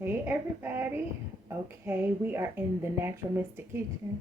Hey everybody. Okay, we are in the Natural Mystic kitchen.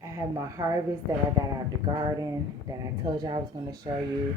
I have my harvest that I got out of the garden that I told you I was going to show you.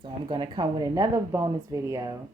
So I'm going to come with another bonus video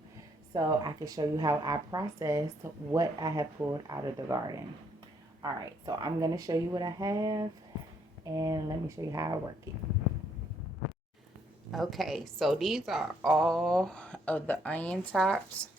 so I can show you how I processed what I have pulled out of the garden. Alright, so I'm going to show you what I have and let me show you how I work it. Okay, so these are all of the onion tops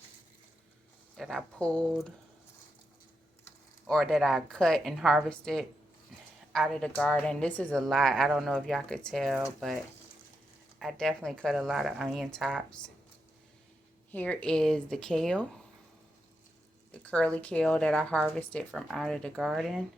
that I pulled or that I cut and harvested out of the garden. This is a lot. I don't know if y'all could tell, but I definitely cut a lot of onion tops. Here is the kale, the curly kale that I harvested from out of the garden.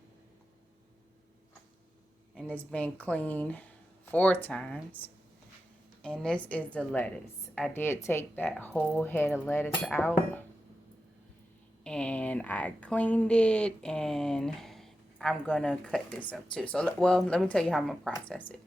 And it's been cleaned 4 times. And this is the lettuce. I did take that whole head of lettuce out. And I cleaned it, and I'm gonna cut this up too. So, well, let me tell you how I'm gonna process it.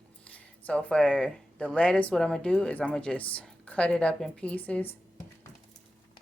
So for the lettuce, what I'm gonna do is I'm gonna just cut it up in pieces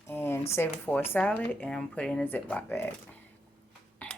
and save it for a salad, and I'm putting it in a Ziploc bag.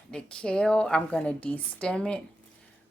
The kale, I'm gonna de-stem it,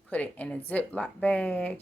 put it in a Ziploc bag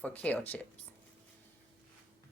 for kale chips.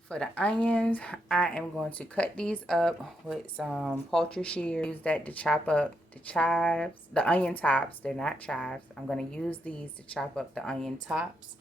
For the onions, I am going to cut these up with some poultry shears. Use that to chop up the chives, the onion tops. They're not chives. I'm going to use these to chop up the onion tops.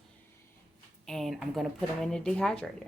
And I'm going to put them in the dehydrator.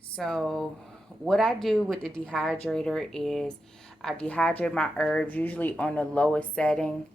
So what I do with the dehydrator is I dehydrate my herbs usually on the lowest setting,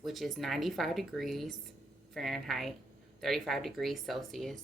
which is 95 degrees Fahrenheit. 35 degrees Celsius,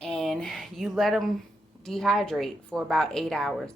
and you let them dehydrate for about 8 hours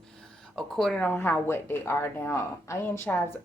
according on how wet they are. Now onion chives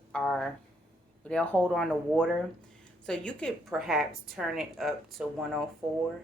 they'll hold on to water, so you could perhaps turn it up to 104,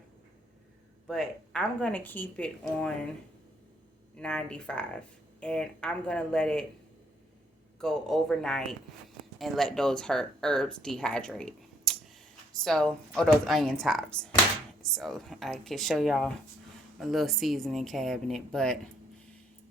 but I'm gonna keep it on 95, and I'm gonna let it go overnight and let those herbs dehydrate. So, or those onion tops. So I can show y'all my little seasoning cabinet, but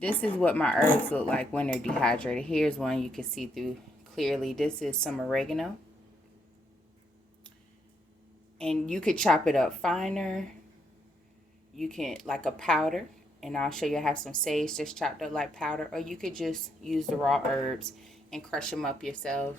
this is what my herbs look like when they're dehydrated. Here's one you can see through clearly. This is some oregano, and you could chop it up finer. You can, like a powder, and I'll show you. I have some sage just chopped up like powder, or you could just use the raw herbs and crush them up yourself.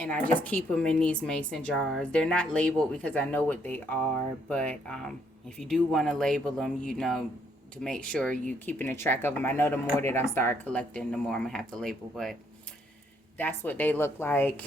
And I just keep them in these mason jars. They're not labeled because I know what they are, but if you do want to label them, you know, to make sure you keeping a track of them. I know the more that I start collecting, the more I'm going to have to label, but that's what they look like.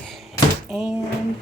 And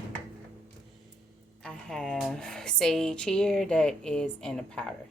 I have sage here that is in a powder.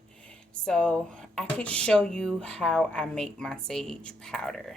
So I could show you how I make my sage powder.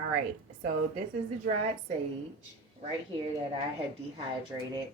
All right, so this is the dried sage right here that I had dehydrated.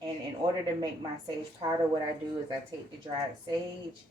And in order to make my sage powder, what I do is I take the dried sage,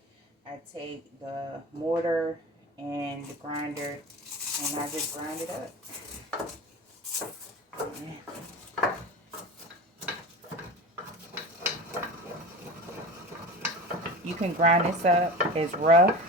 I take the mortar and the grinder, and I just grind it up. You can grind this up as rough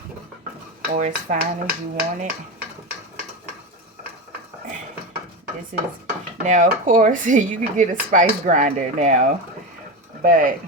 or as fine as you want it. This is, now of course you can get a spice grinder now, but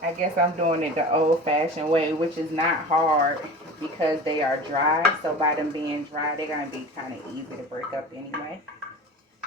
I guess I'm doing it the old-fashioned way, which is not hard because they are dry. So by them being dry, they're going to be kind of easy to break up anyway.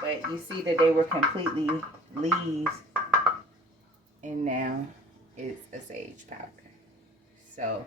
But you see that they were completely leaves, and now it's a sage powder. So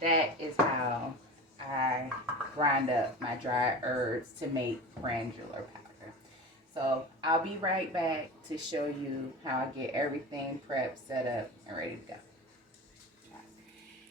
that is how I grind up my dry herbs to make granular powder. So I'll be right back to show you how I get everything prepped, set up, and ready to go.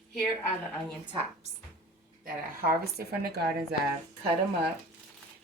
Here are the onion tops that I harvested from the gardens. I've cut them up,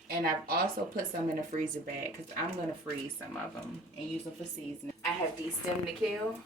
and I've also put some in a freezer bag because I'm going to freeze some of them and use them for seasoning. I have de-stemmed the kale.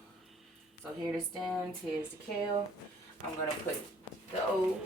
So here are the stems, here's the kale. I'm going to put those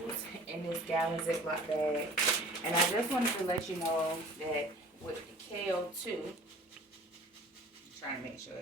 in this gallon Ziploc bag. And I just wanted to let you know that with the kale too, I'm trying to make sure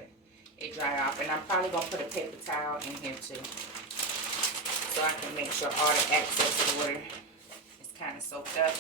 it dry off. And I'm probably going to put a paper towel in here too. So I can make sure all the excess water is kind of soaked up.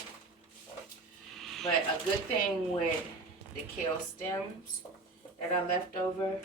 But a good thing with the kale stems that are left over,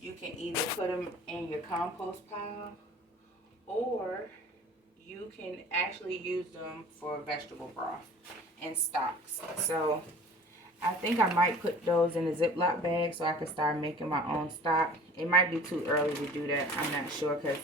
you can either put them in your compost pile, or you can actually use them for vegetable broth and stocks. So I think I might put those in a Ziploc bag so I can start making my own stock. It might be too early to do that. I'm not sure, because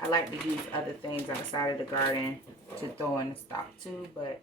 I like to use other things outside of the garden to throw in the stock too. But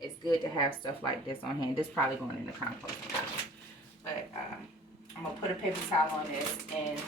it's good to have stuff like this on hand. This is probably going in the compost pile. But I'm going to put a paper towel on this, and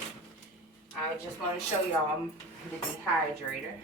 I just want to show y'all the dehydrator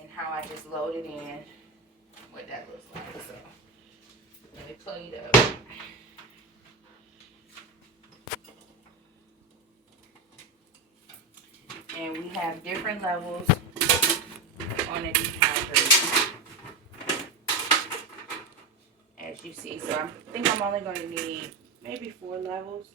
and how I just load it in, what that looks like. So let me plug it up. And we have different levels on the dehydrator, as you see. So I think I'm only going to need maybe 4 levels.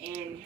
And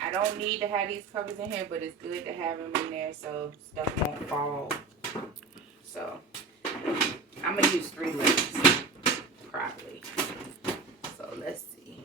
I don't need to have these covers in here, but it's good to have them in there so stuff won't fall. So I'm going to use 3 levels probably. So let's see.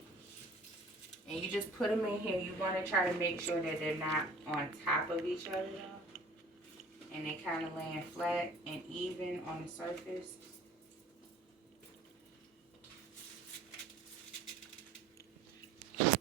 And you just put them in here. You want to try to make sure that they're not on top of each other though. And they kind of laying flat and even on the surface. This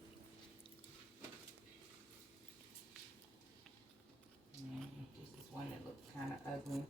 is one that looks kind of ugly.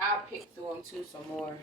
I'll pick through them too some more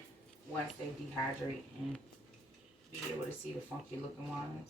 once they dehydrate and be able to see the funky looking ones.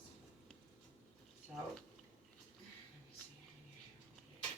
So, let me see.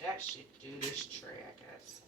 That should do this tray, I guess.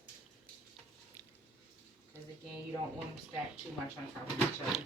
Because again, you don't want them stacked too much on top of each other.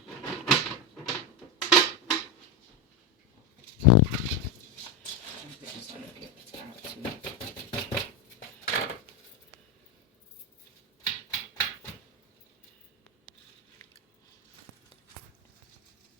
I'm putting some of the paper towel too.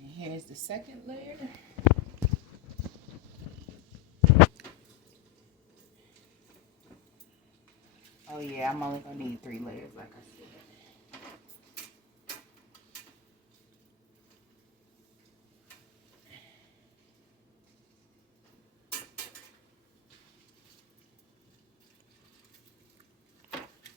And here's the second layer. Oh yeah, I'm only gonna need 3 layers, like I said.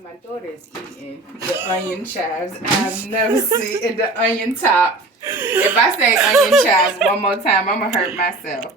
My daughter is eating the onion chives. I've never seen the onion top. If I say onion chives one more time, I'm gonna hurt myself.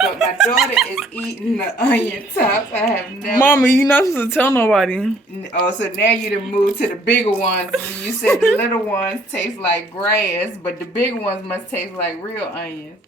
But my daughter is eating the onion tops. I have never. Mama, you're not supposed to tell nobody. Oh, so now you done moved to the bigger ones. You said the little ones taste like grass, but the bigger ones must taste like real onions.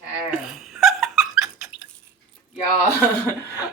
Child. Y'all,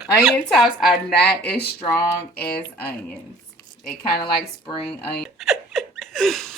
onion tops are not as strong as onions. They kind of like spring onions.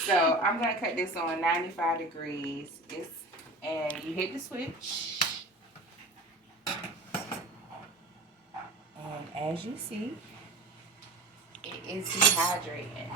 So I'm going to cut this on 95 degrees. And you hit the switch. And as you see, it is dehydrating.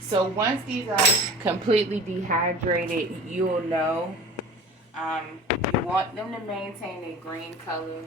So once these are completely dehydrated, you'll know. You want them to maintain a green color.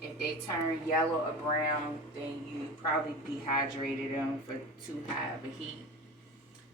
If they turn yellow or brown, then you probably dehydrated them for too high of a heat.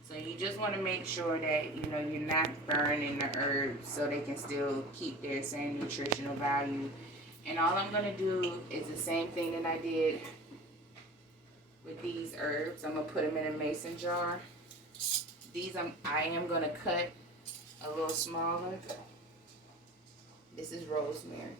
So you just want to make sure that you're not burning the herbs so they can still keep their same nutritional value. And all I'm going to do is the same thing that I did with these herbs. I'm going to put them in a mason jar. These I am going to cut a little smaller. This is rosemary.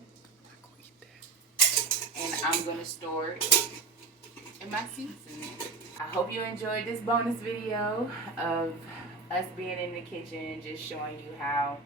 And I'm going to store it in my seasoning. I hope you enjoyed this bonus video of us being in the kitchen, just showing you how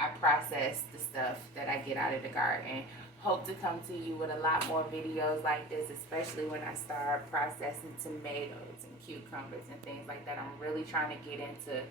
I process the stuff that I get out of the garden. Hope to come to you with a lot more videos like this, especially when I start processing tomatoes and cucumbers and things like that. I'm really trying to get into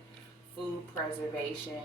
food preservation.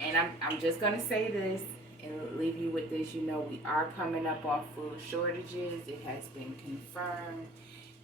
And I'm just going to say this and leave you with this. We are coming up on food shortages. It has been confirmed.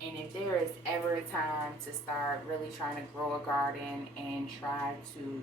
And if there is ever a time to start really trying to grow a garden and try to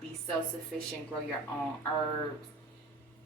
be self-sufficient, grow your own herbs,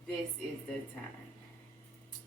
this is the time.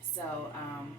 So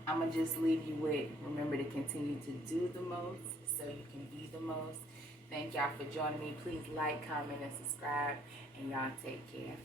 I'm going to just leave you with, remember to continue to do the most so you can be the most. Thank y'all for joining me. Please like, comment, and subscribe. And y'all take care.